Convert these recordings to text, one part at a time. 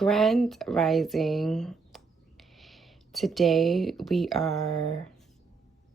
Grand Rising. Today we are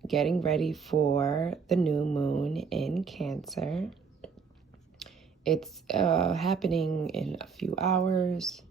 getting ready for the new moon in Cancer. It's happening in a few hours.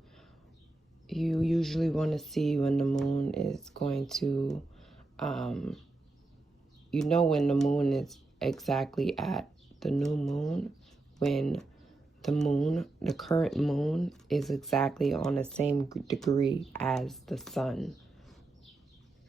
You usually want to see when the moon is going to, when the moon is exactly at the new moon, when the current moon is exactly on the same degree as the sun.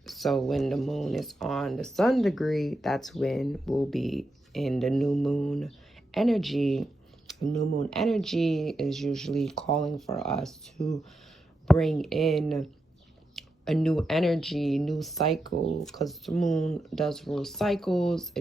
So when the moon is on the sun degree, that's when we'll be in the new moon energy. New moon energy is usually calling for us to bring in a new energy, new cycle, because the moon does rule cycles.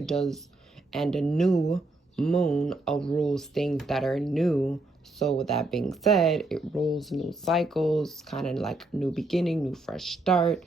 And a new moon rules things that are new. So with that being said, it rules new cycles, kind of like new beginning, new fresh start,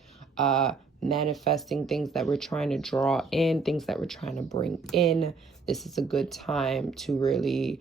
manifesting things that we're trying to draw in, things that we're trying to bring in. This is a good time to really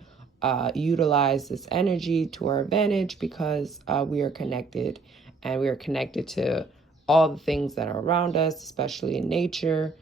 utilize this energy to our advantage, because we are connected, and we are connected to all the things that are around us, especially in nature,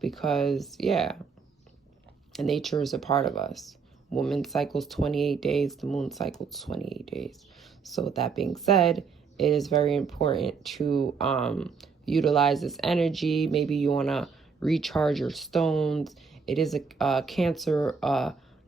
because nature is a part of us. Woman cycles 28 days, the moon cycles 28 days. So with that being said, it is very important to utilize this energy. Maybe you want to recharge your stones. It is a Cancer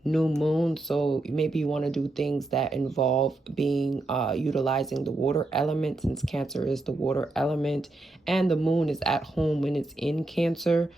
new moon, so maybe you want to do things that involve utilizing the water element, since Cancer is the water element, and the moon is at home when it's in Cancer.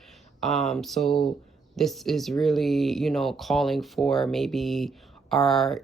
So this is really, calling for maybe our,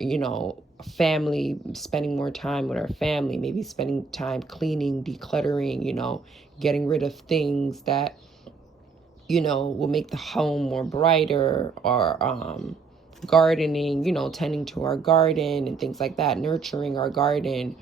family, spending more time with our family, maybe spending time cleaning, decluttering, getting rid of things that, will make the home more brighter, or gardening, tending to our garden and things like that, nurturing our garden,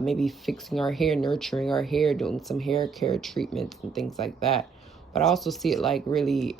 maybe fixing our hair, nurturing our hair, doing some hair care treatments and things like that. But I also see it like really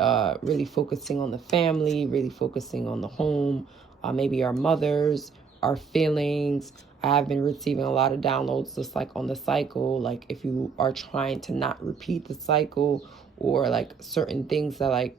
focusing on the family, really focusing on the home, maybe our mothers, our feelings. I have been receiving a lot of downloads just like on the cycle, like if you are trying to not repeat the cycle, or like certain things that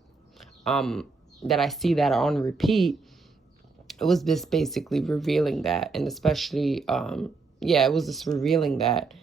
that I see that are on repeat. It was just basically revealing that, and especially it was just revealing that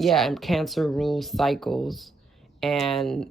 and Cancer rules cycles and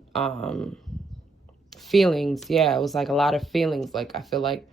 feelings. It was like a lot of feelings, like I feel like,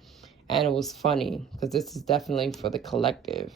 and it was funny because this is definitely for the collective.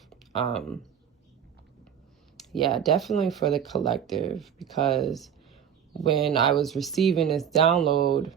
Definitely for the collective, because when I was receiving this download,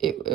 it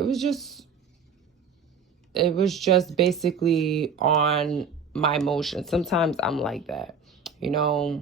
was just basically on my emotions. Sometimes I'm like that, I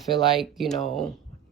feel like,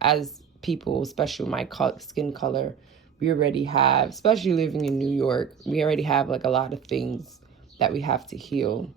as people, especially my skin color, we already have, especially living in New York, we already have like a lot of things that we have to heal.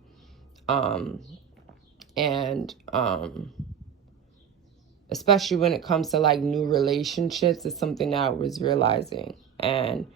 Especially when it comes to like new relationships, it's something that I was realizing. And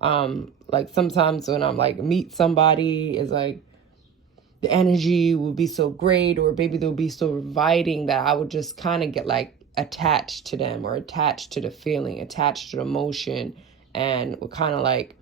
like sometimes when I'm like meet somebody, it's like the energy will be so great, or maybe they'll be so inviting, that I would just kind of get like attached to them, or attached to the feeling, attached to the emotion, and we'll kind of like,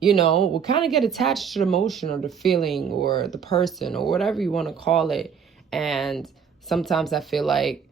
we'll kind of get attached to the emotion or the feeling or the person or whatever you want to call it. And sometimes I feel like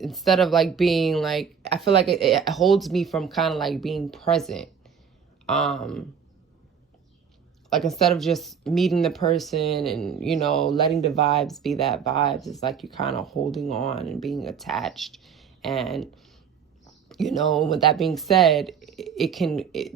instead of like being like, I feel like it holds me from kind of like being present. Like instead of just meeting the person and, letting the vibes be that vibes, it's like you're kind of holding on and being attached. And, with that being said, the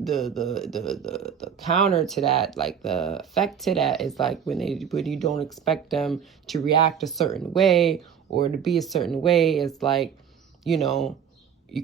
counter to that, like the effect to that, is like when you don't expect them to react a certain way or to be a certain way, it's like, you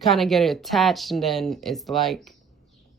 kind of get attached, and then it's like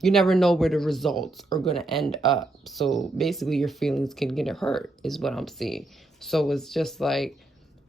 you never know where the results are going to end up. So basically your feelings can get hurt, is what I'm seeing. So it's just like,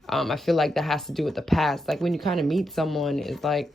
I feel like that has to do with the past. Like when you kind of meet someone, it's like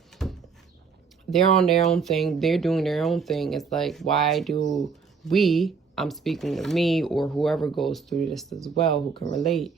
they're on their own thing. They're doing their own thing. It's like, why do we, I'm speaking to me or whoever goes through this as well, who can relate.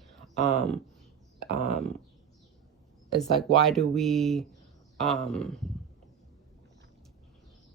It's like, why do we,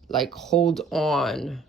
like hold on,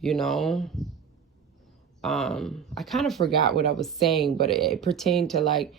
you know? I kind of forgot what I was saying, but it pertained to like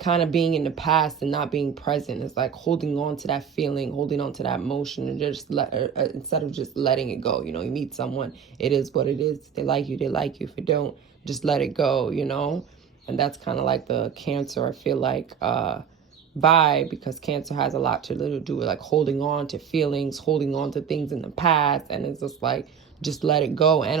kind of being in the past and not being present. It's like holding on to that feeling, holding on to that emotion, and just instead of just letting it go. You know, you meet someone, it is what it is. They like you, they like you. If you don't, just let it go, you know? And that's kind of like the Cancer, I feel like, vibe, because Cancer has a lot to do with like holding on to feelings, holding on to things in the past. And it's just like, just let it go. And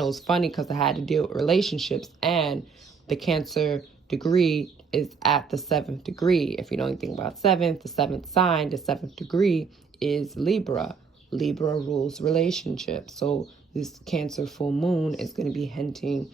it was funny because I had to deal with relationships, and the Cancer degree is at the 7th degree. If you know anything about the seventh sign, the 7th degree is Libra. Libra rules relationships. So this Cancer full moon is going to be hinting,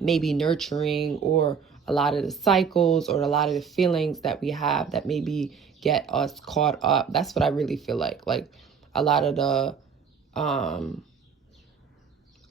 maybe nurturing, or a lot of the cycles or a lot of the feelings that we have that maybe get us caught up. That's what I really feel like. Like a lot of the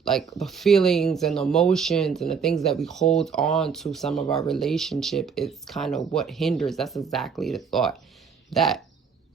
like the feelings and the emotions and the things that we hold on to, some of our relationship, is kind of what hinders. That's exactly the thought that,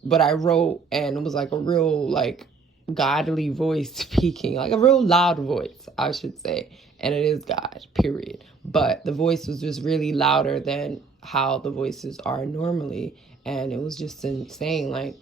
but I wrote, and it was like a real like godly voice speaking, like a real loud voice, I should say. And it is God, period. But the voice was just really louder than how the voices are normally. And it was just saying like,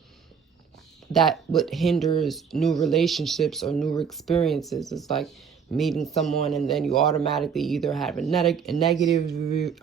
that what hinders new relationships or new experiences is like meeting someone and then you automatically either have a negative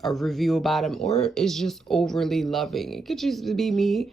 review about them, or it's just overly loving. It could just be me,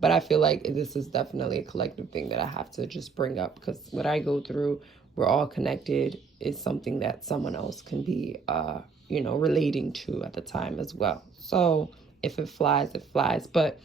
but I feel like this is definitely a collective thing that I have to just bring up, because what I go through, we're all connected, is something that someone else can be, relating to at the time as well. So if it flies, it flies. But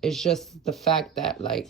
it's just the fact that like,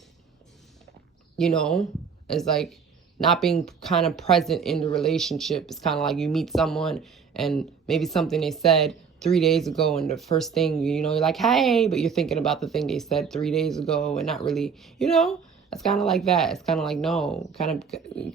it's like not being kind of present in the relationship. It's kind of like you meet someone and maybe something they said 3 days ago, and the first thing, you're like, hey, but you're thinking about the thing they said 3 days ago and not really, it's kind of like that. It's kind of like, no, kind of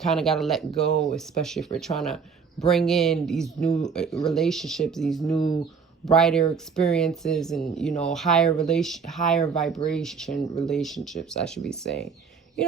got to let go, especially if we're trying to bring in these new relationships, these new brighter experiences, and, higher vibration relationships, I should be saying.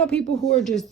People who are just,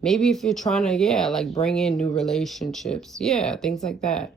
maybe if you're trying to, like bring in new relationships, things like that.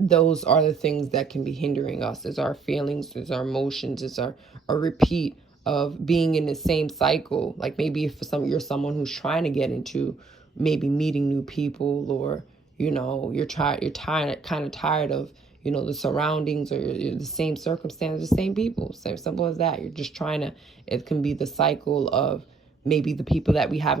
Those are the things that can be hindering us, is our feelings, is our emotions, is a repeat of being in the same cycle. Like maybe if you're someone who's trying to get into maybe meeting new people, or, you're kind of tired of, the surroundings or the same circumstances, the same people, same simple as that. You're just trying to, it can be the cycle of maybe the people that we have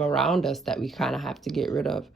around us that we kind of have to get rid of.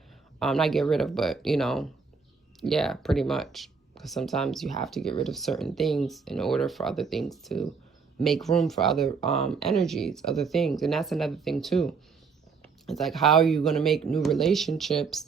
Not get rid of, but, pretty much. Because sometimes you have to get rid of certain things in order for other things to make room for other energies, other things. And that's another thing too. It's like, how are you going to make new relationships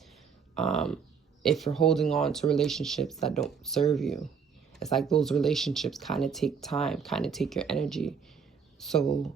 if you're holding on to relationships that don't serve you? It's like those relationships kind of take time, kind of take your energy. So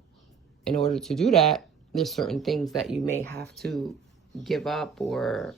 in order to do that, there's certain things that you may have to give up, or,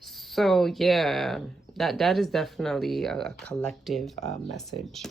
So that is definitely a collective message.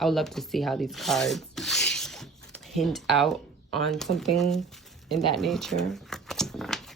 I would love to see how these cards hint out on something in that nature.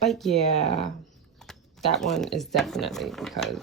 But that one is definitely, because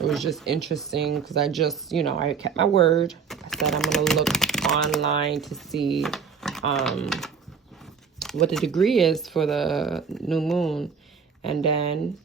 it was just interesting, because I just, I kept my word. I said I'm going to look online to see what the degree is for the new moon. And then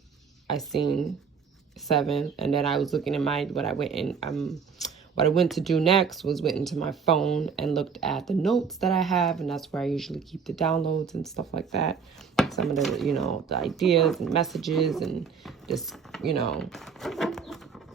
I seen 7, and then I was looking at what I went to do next was went into my phone and looked at the notes that I have, and that's where I usually keep the downloads and stuff like that. Some of the, the ideas and messages and just,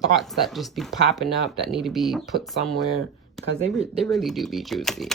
thoughts that just be popping up that need to be put somewhere, because they really do be juicy.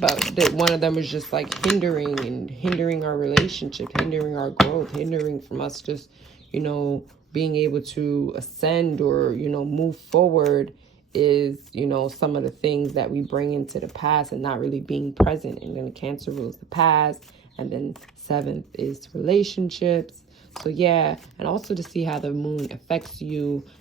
but one of them is just like hindering our relationship, hindering our growth, hindering from us just, you know, being able to ascend or, you know, move forward, is, you know, some of the things that we bring into the past and not really being present. And then the Cancer rules the past, and then 7th is relationships. So yeah, and also to see how the moon affects you.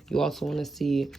You also want to see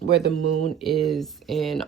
where the moon is in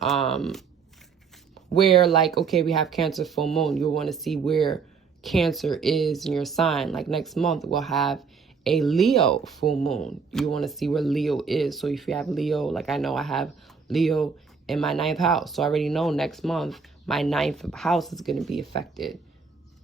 where, like, okay, we have Cancer full moon. You'll want to see where Cancer is in your sign. Like next month we'll have a Leo full moon. You want to see where Leo is. So if you have Leo, like I know I have Leo in my 9th house, so I already know next month my 9th house is going to be affected.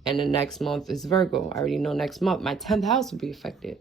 And the next month is Virgo. I already know next month my 10th house will be affected,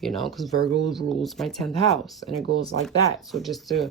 you know, because Virgo rules my 10th house, and it goes like that. So just so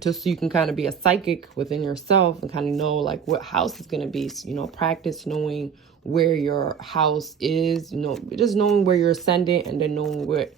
you can kind of be a psychic within yourself and kind of know like what house is going to be. So, you know, practice knowing where your house is, you know, just knowing where you're ascendant, and then knowing what,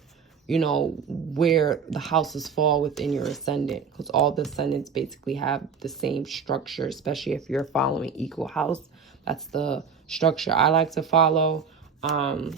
you know, where the houses fall within your ascendant, because all the ascendants basically have the same structure, especially if you're following equal house. That's the structure I like to follow,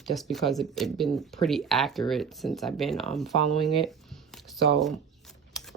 just because it's been pretty accurate since I've been following it. So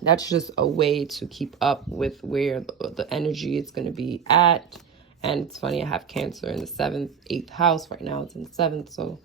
that's just a way to keep up with where the energy is going to be at. And it's funny, I have Cancer in the 7th, 8th house. Right now it's in the 7th, so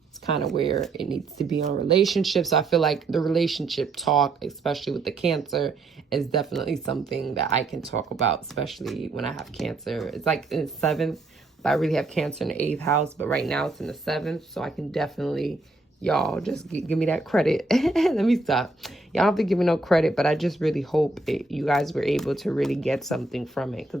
it's kind of where it needs to be on relationships. So I feel like the relationship talk, especially with the Cancer, is definitely something that I can talk about, especially when I have Cancer. It's like in the 7th, but I really have Cancer in the 8th house. But right now it's in the 7th, so I can definitely, y'all, just give me that credit. Let me stop. Y'all don't have to give me no credit, but I just really hope you guys were able to really get something from it, because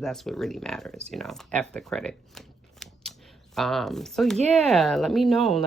that's what really matters, you know, F the credit. So yeah, let me know.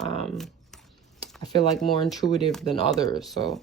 I feel like more intuitive than others, so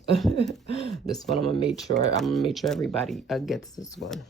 this one I'm gonna make sure everybody gets this one.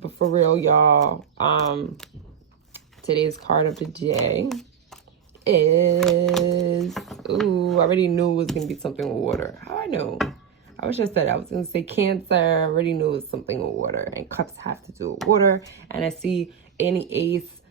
But for real, y'all, today's card of the day is, ooh, I already knew it was gonna be something with water. How I know? I wish I said I was going to say Cancer. I already knew it was something with water. And cups have to do with water. And I see any ace,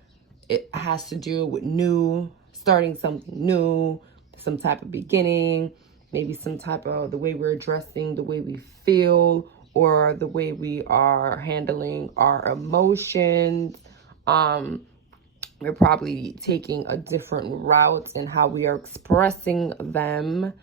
it has to do with new, starting something new, some type of beginning, maybe some type of the way we're addressing, the way we feel, or the way we are handling our emotions. We're probably taking a different route in how we are expressing them.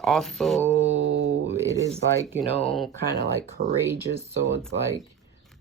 Also, it is like, you know, kind of like courageous. So it's like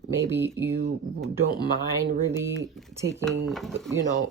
maybe you don't mind really taking, you know,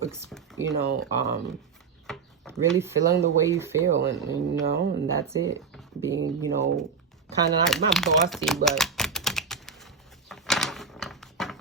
really feeling the way you feel, and you know, and that's it. Being, you know, kind of like not bossy, but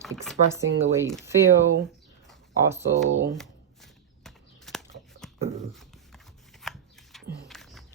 expressing the way you feel. Also,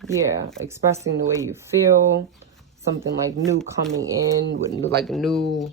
yeah, expressing the way you feel. Something like new coming in with like new,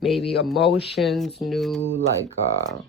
maybe emotions, new like I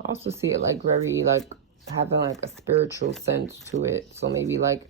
also see it like very like having like a spiritual sense to it. So maybe like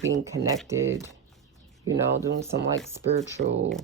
being connected, you know, doing some like spiritual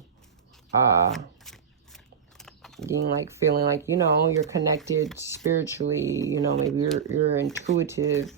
being like feeling like, you know, you're connected spiritually, you know, maybe your intuitive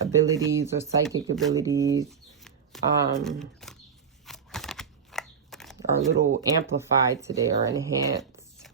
abilities or psychic abilities are a little amplified today or enhanced,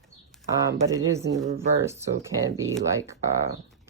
but it is in reverse, so it can be like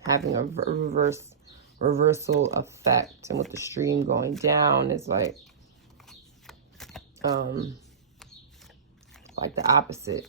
having a reversal effect. And with the stream going down, is like the opposite.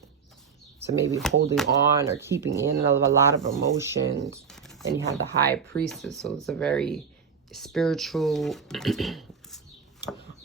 So maybe holding on or keeping in a lot of emotions. And you have the High Priestess, so it's a very spiritual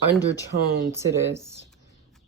undertone to this.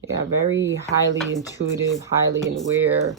Yeah, very highly intuitive, highly aware,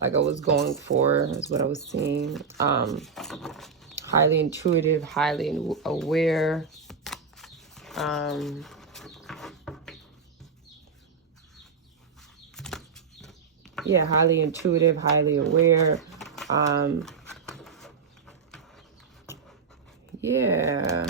like I was going for, is what I was seeing. Highly intuitive, highly aware. yeah, highly intuitive, highly aware. Yeah.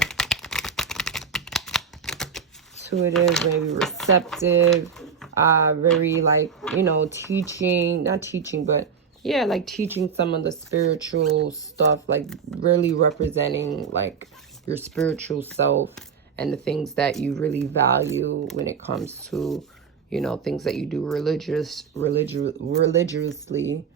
Intuitive, very receptive, very like, you know, teaching, not teaching, but yeah, like teaching some of the spiritual stuff, like really representing like your spiritual self and the things that you really value when it comes to, you know, things that you do religiously,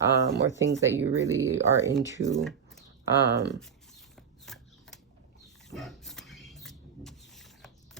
or things that you really are into.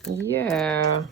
Yeah.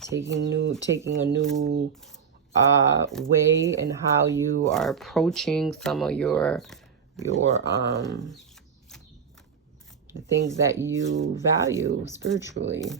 Taking a new way in how you are approaching some of your the things that you value spiritually.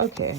Okay.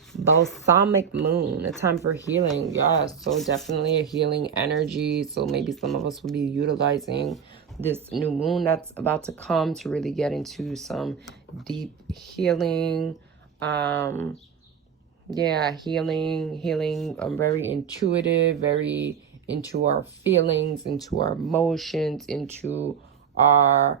Balsamic moon, a time for healing. Yeah, so definitely a healing energy. So maybe some of us will be utilizing this new moon that's about to come to really get into some deep healing. Yeah, healing. Very intuitive, very into our feelings, into our emotions, into our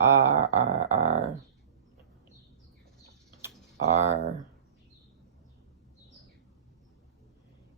our our our our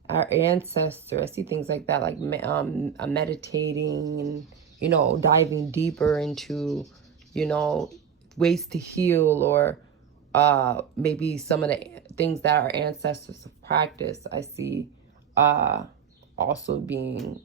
our ancestor. I see things like that, like meditating and, you know, diving deeper into, you know, ways to heal, or maybe some of the things that our ancestors have practiced. I see also being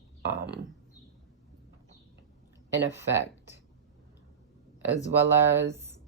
in effect, as well as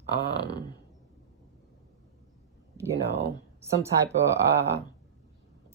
you know, some type of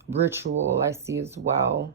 ritual I see as well.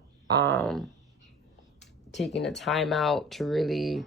Taking the time out to really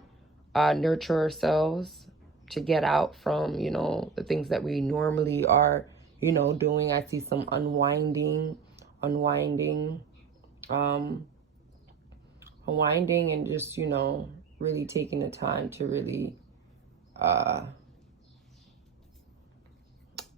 nurture ourselves, to get out from, you know, the things that we normally are, you know, doing. I see some unwinding, and just, you know, really taking the time to really,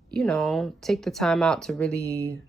you know, take the time out to really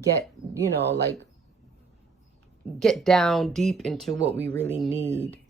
get, you know, like get down deep into what we really need,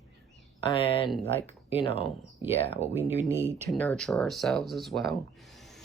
and like, you know, yeah, what we need to nurture ourselves as well.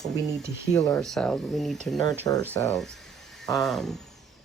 We need to heal ourselves. We need to nurture ourselves.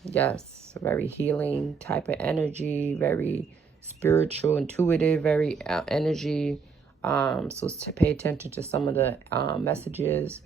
Yes, very healing type of energy, very spiritual, intuitive, very energy. So to pay attention to some of the messages,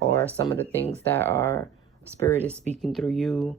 or some of the things that our spirit is speaking through you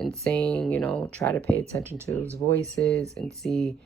and saying, you know, try to pay attention to those voices and see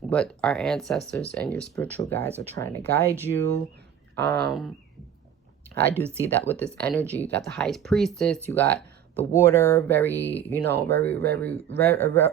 what our ancestors and your spiritual guides are trying to guide you. I do see that with this energy. You got the high priestess, you got the water, very, you know,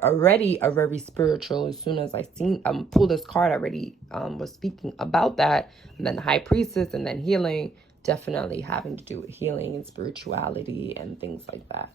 already a very spiritual. As soon as I seen pull this card, already was speaking about that. And then the high priestess, and then healing, definitely having to do with healing and spirituality and things like that.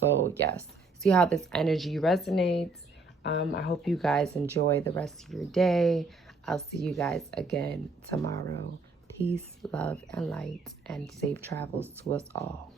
So yes, see how this energy resonates. I hope you guys enjoy the rest of your day. I'll see you guys again tomorrow. Peace, love, and light, and safe travels to us all.